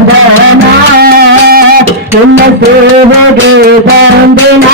ಬದನ ನಿನ್ನ ಸೇವೆಗೆ ಬಂದಿನ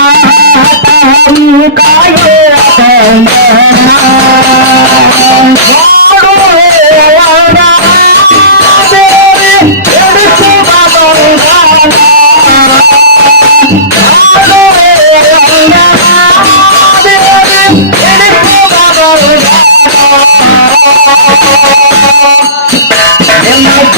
ತಾಯಿ ಕಾಯುವ ಬಂದನ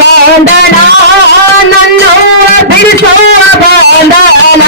ವಂದನ ನನ್ನ ಬಿಡಿಸುವ ಬಂಧನ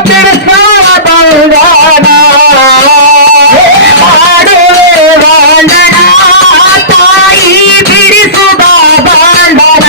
ಬಿಡಿಸುವ ಬಂಧನ ಮಾಡುವೆ ವಂದನ ತಾಯಿ ಬಿಡಿಸುವ ಬಂಧನ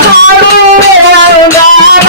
ಮಾಡುವೆ ವಂದನ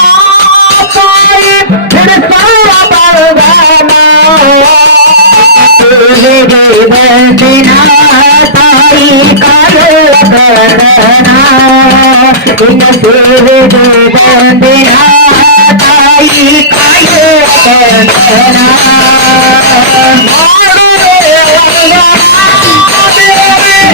ತಾಯಿ ಬಿಡಿಸುವ ಬಂಧನ ಬಂದಿನ ತಾಯಿ ಕಾಯುವ ಬಂಧನ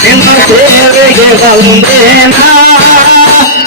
ನಿನ್ನ ಸೇವೆಗೆ ಬಂದಿನ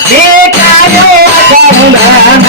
ತಾಯಿ ಕಾಯುವ ಬಂಧನ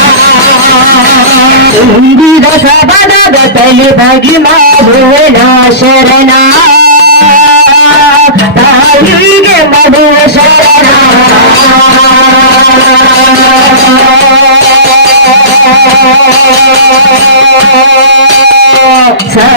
ತುಂಬಿದ ಸಬಲದ ತಲೆ ಬಗಿ ಮಾಡುವೆನ ಶರಣ ತಾಯಿಗೆ ಮಡುವ ಶರಣ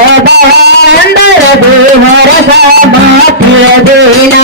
ಸದಾಂದರ ದೇವರ ಸಮಾತಿಯದೇನ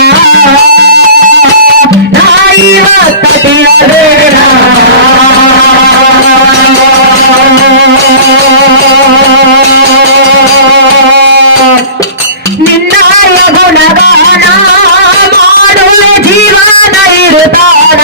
ನಾಯಿವ ತಟಿಯದೇನ ನಿನ್ನ ಗುಣಗಾನ ಮಾಡುವ ಜೀವನ ಇರುತ್ತಾನ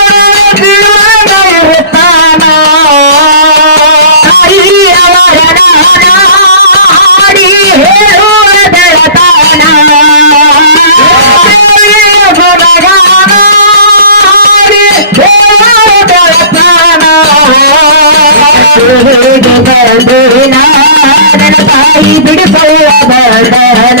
ನನ್ನ ತಾಯಿ ಬಿಡಿಸುವ ಬಂಧನ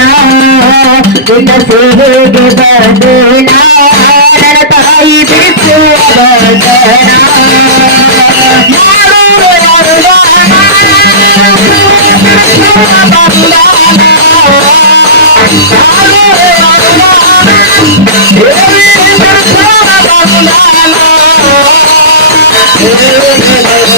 ನಿನ್ನ ಸೇವೆಗೆ ಬಂದಿನ ನನ್ನ ತಾಯಿ ಬಿಡಿಸುವ ಬಂಧನ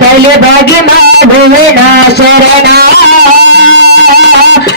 ತಲೆ ಬಗೆ ಮಾಡುವೆನ ಶರಣ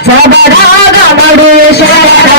ಸಬರಾಗ ಮಾಡುವೆ ಶರಣ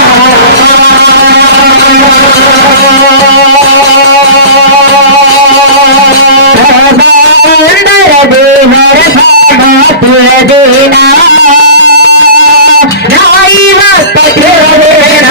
ದೇವರ ಸಾಮಾತ್ಯದೇನ ನಾಯಿವ ತಟೇನ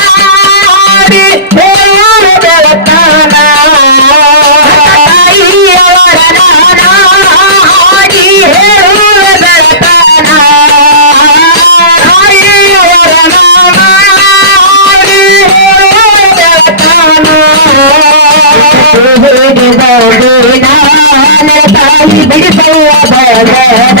ತಾಯಿ ಬಿಡಿಸುವ ಬಂಧನ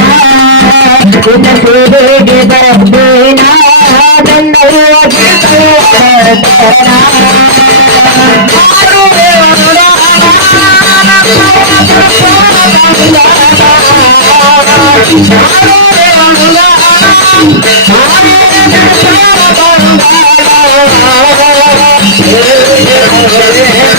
ನಿನ್ನ ಸೇವೆಗೆ ಬಂದಿನ ನನ್ನ ಬಿಡಿಸುವ ಬಂಧನ ಮಾಡುವೆ ವಂದನ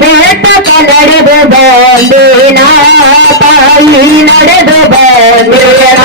ಬೇಟಕ ನಡೆದು ಬಂದೇನ ತಾಯಿ ನಡೆದು ಬಂದೇನ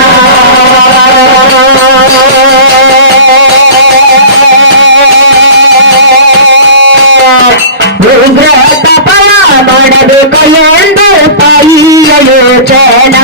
ಉಗ್ರ ತಪನ ಮಾಡಬೇಕು ಎಂದು ತಾಯಿಯ ಯೋಚನ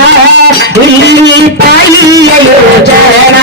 ಇಲ್ಲಿ ತಾಯಿಯ ಯೋಚನ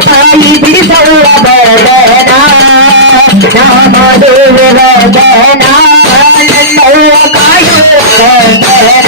ತಾಯಿ ಬಿಡಿಸಲ್ಲ ಬದನ ನಾಮದೇವರ ಬದನ ನನ್ನವ್ವ ಕಾಯುವ ಬದನ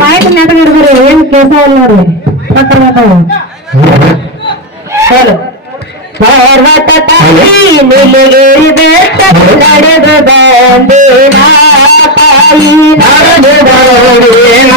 ಮಾಹಿತಿ ನಾಟಕ ಹಿಡಿದ್ರಿ ಏನ್ ಕೆಲಸ ಇಲ್ಲ ನೋಡ್ರಿ ಪರ್ವತ ತಾಯಿ ನಿಲುಗೇರಿ ಬೆಟ್ಟ ನಡೆದು ಬಂದೇನ ತಾಯಿ ನಡೆದು ಬಂದೇನ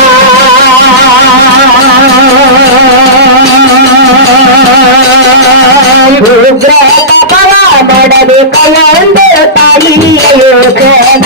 ಉಗ್ರ ತಪವ ಮಾಡಬೇಕಂದು ತಾಯಿಯ ಯೋಚನ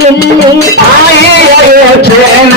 ಇಲ್ಲಿ ತಾಯಿಯ ಯೋಚನ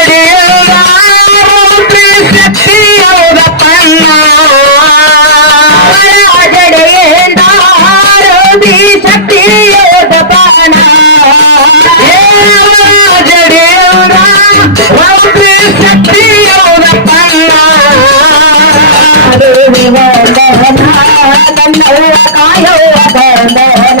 ನನ್ನವ್ವ ಕಾಯುವ ಬಂದನ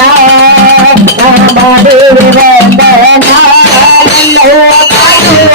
ನಾಮದೇವಿ ಬಂದನ ನನ್ನವ್ವ ಕಾಯುವ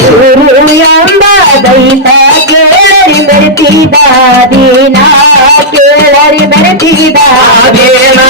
ಗುರು ಎಂಬ ದೈತ ಕೇಳರಿ ಮೆರೆತಿದ ದೀನ ಕೇಳರಿ ಮೆರೆತಿದ ದೀನ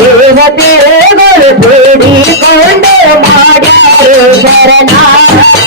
ದೇವತೆಗಳು ಬೇಡಿಕೊಂಡು ಮಾಡ್ಯಾರು ಶರಣ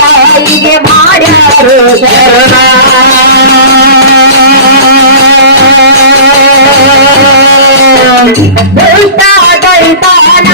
ತಾಯಿಗೆ ಮಾಡ್ಯಾರು ಶರಣ ದುಷ್ಟ ದೈತಾನ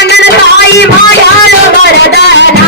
ನನ್ನ ತಾಯಿ ಮಾಡ್ಯಾರು ವರದಾನ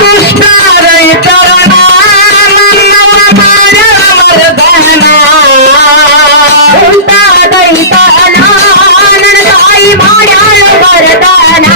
ದುಷ್ಟ ದೈತಾನ ವರದಾನ ದುಷ್ಟ ದೈತಾನ ನನ್ನ ತಾಯಿ ಮಾಡ್ಯಾರು ವರದಾನ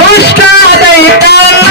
ದುಷ್ಟ ದೈತಾನ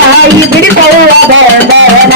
ತಾಯಿ ಬಿಡಿಸುವ ಬಂದನ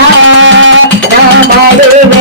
ನಾಮದೇವ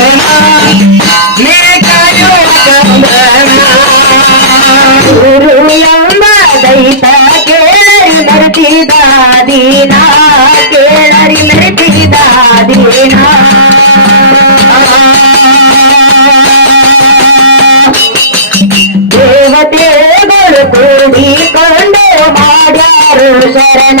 ಶರಣ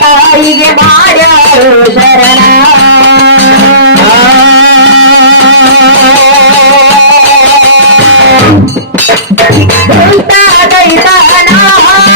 ತಾಯಿಗೆ ಮಾಡ್ಯಾರು ಶರಣ ದೈತಾನ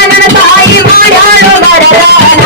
ನನ್ನ ತಾಯಿ ಮಾಡ್ಯಾಳು ಬರದಾನ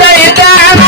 ದೈತಾನ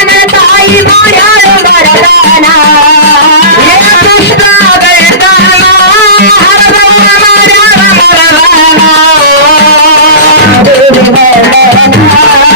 ನನ್ನ ತಾಯಿ ಮಾಡ್ಯಾಳು ಬರದಾನ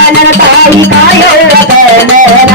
ನನ್ನ ತಾಯಿ ಕಾಯುವ ಬಂದನ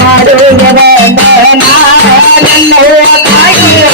ಮಾಡುವ ಬಂದನ ನನ್ನವ್ವ ಕಾಯುವ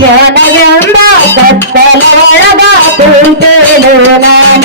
ಜನವೆಂಬ ಕತ್ತಲೊಳಗ ಕುಂತೇನು ನಾನ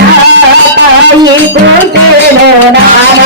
ತಾಯಿ ಕುಂತೇನು ನಾನ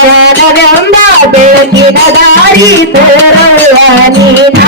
ಜನವೆಂಬ ಬೆಳಕಿನ ದಾರಿ ತೋರುವ ನೀನ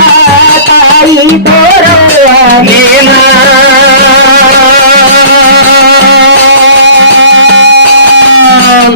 ತಾಯಿ ತೋರುವ ನೀನ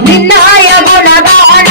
ನಿನ್ನಾಯ ಗುಣಗಾನ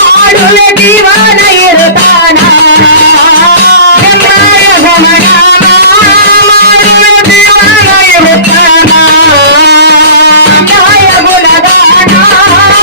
ಮಾಡುವೆ ಜೀವನ ಇರುತ್ತಾನ ನಿನ್ನಾಯ ಗುಣಗಾನ ಮಾಡುವೆ ಜೀವನ ಇರುತ್ತಾನ ನಿನ್ನಾಯ ಗುಣಗಾನ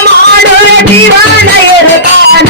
ಮಾಡುವೆ ಜೀವನ ಇರುತ್ತಾನ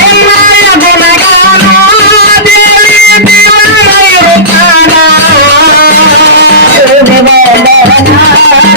ನಿನ್ನಾಯ ಗುಣಗಾನ ದೇವಿ ಜೀವನ ಇರುತ್ತಾನ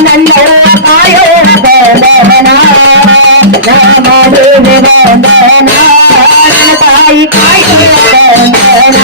ನನ್ನವ್ವ ಕಾಯುವ ಬಂದನ ಮಾಡುವೆ ಬಂದನ ನನ್ನ ತಾಯಿ ಕಾಯುವ ಬಂದನ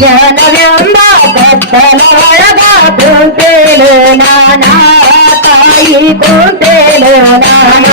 ಜನವೆಂಬ ಕತ್ತಲೊಳಗ ಕುಂತೇನು ನಾನ ತಾಯಿ ಕುಂತೇನು ನಾನ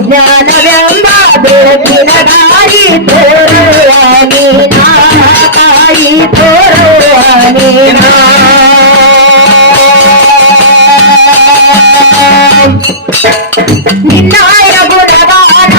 ಜ್ಞಾನವೆಂಬ ಬೆಳಕಿನ ದಾರಿ ತೋರುವ ನೀನ ತಾಯಿ ತೋರುವ ನೀನ ನಿನ್ನಾಯ ಗುಣಗಾನ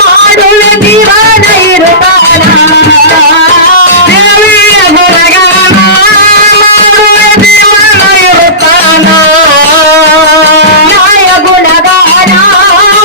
ಮಾಡುವೆ ಜೀವನ ಇರುತ್ತಾನ ದೇವಿಯ ಗುಣಗಾನ ಮಾಡುವೆ ಜೀವನ ಇರುತ್ತಾನ ನಿನ್ನಾಯ ಗುಣಗಾನ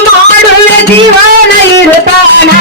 ಮಾಡುವೆ ಜೀವನ ಇರುತ್ತಾನ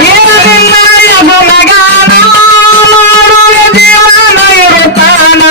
ನಿನ್ನಾಯ ಗುಣಗಾನ ಮಾಡುವೆ ಜೀವನ ಇರುತ್ತಾನ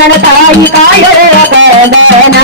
ನನ್ನ ತಾಯಿ ಕಾಯುವ ಬಂದನ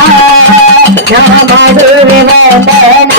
ಮಾಡುವೆ ಬಂದನ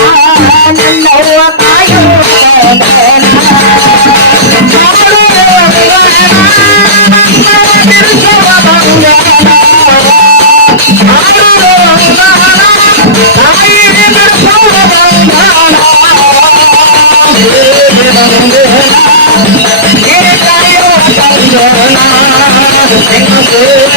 ನನ್ನವ್ವ ಕಾಯುವ ಬಂದನ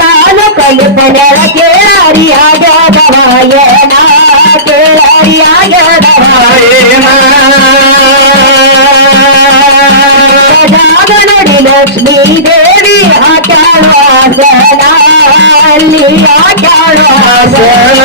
ತಾನು ಕಲ್ಪನೆಯ ಕೇಳರಿಯಾಗದವಾಯನ ಕೇಳರಿಯಾಗದವಾಯನ ಜಾಗನಡಿ ಲಕ್ಷ್ಮೀ ದೇವಿ ಆಚಾರವಾಸನ ಅಲ್ಲಿ ಆಚಾರವಾಸನ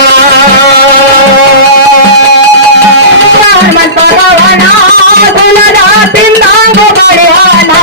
ಮತ್ತವನ ಕುಲದ ತಿಂದಾಂಗ ಬಳೆಯನ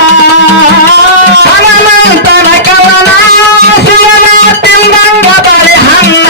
ಹನುಮಂತನ ಕವನ ಶಿವನ ತಿಂದಂಗ ಬಳೆಹನ್ನ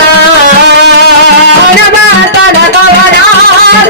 ಹನುಮಂತನ ಕವನ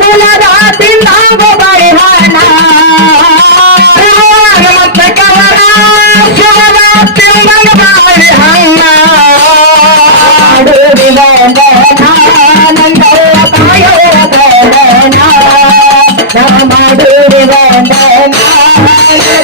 ಕುಲದ ತಿಂದಾಂಗ ಬಳೆಹನ್ನ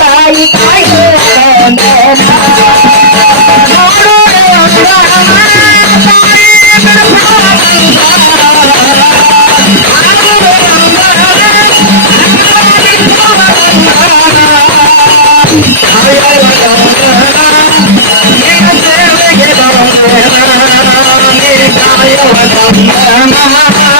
ತಾಯಿ ಕಾಯೋ ಬಂದನ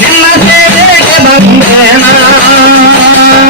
ನಿಮ್ಮ ಸೇವೆಗೆ ಬಂದೇನ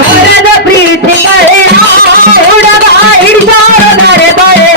ಹೊರದ ಪ್ರೀತಿ ಕಳ್ಳ ಹುಡುಗ ಹಿಡಿಸಾರದರೆ ಬಳ್ಳ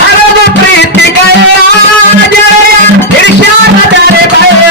ಹೊರದ ಪ್ರೀತಿ ಕಳ್ಳ ಜಯ ಹಿಡಿಸಾರದರೆ ಬಳ್ಳ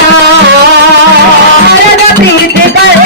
ಹೊರದ ಪ್ರೀತಿ ಕಳ್ಳ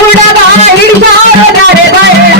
ಹುಡುಗ ಹಿಡಿಸಾರದರೆ ಬಳ್ಳ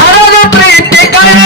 ಹೊರದ ಪ್ರೀತಿ ಕಳ್ಳ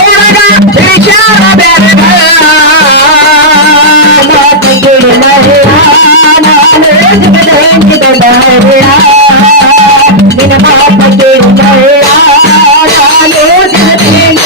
ಹುಡುಗ ಹಿಡಿಸಾರದರೆ ಬಳ್ಳ ನಿನ್ನ ಮಾತ ಕೇಳಿ ಮಳ್ಳ ನಾನು ದಿನದಿಂದ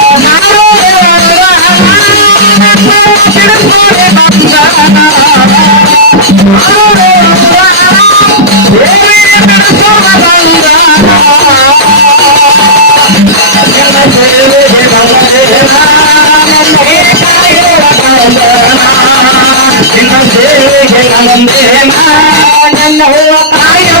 ನನ್ನ ಹೂವ ಕಾಯೋ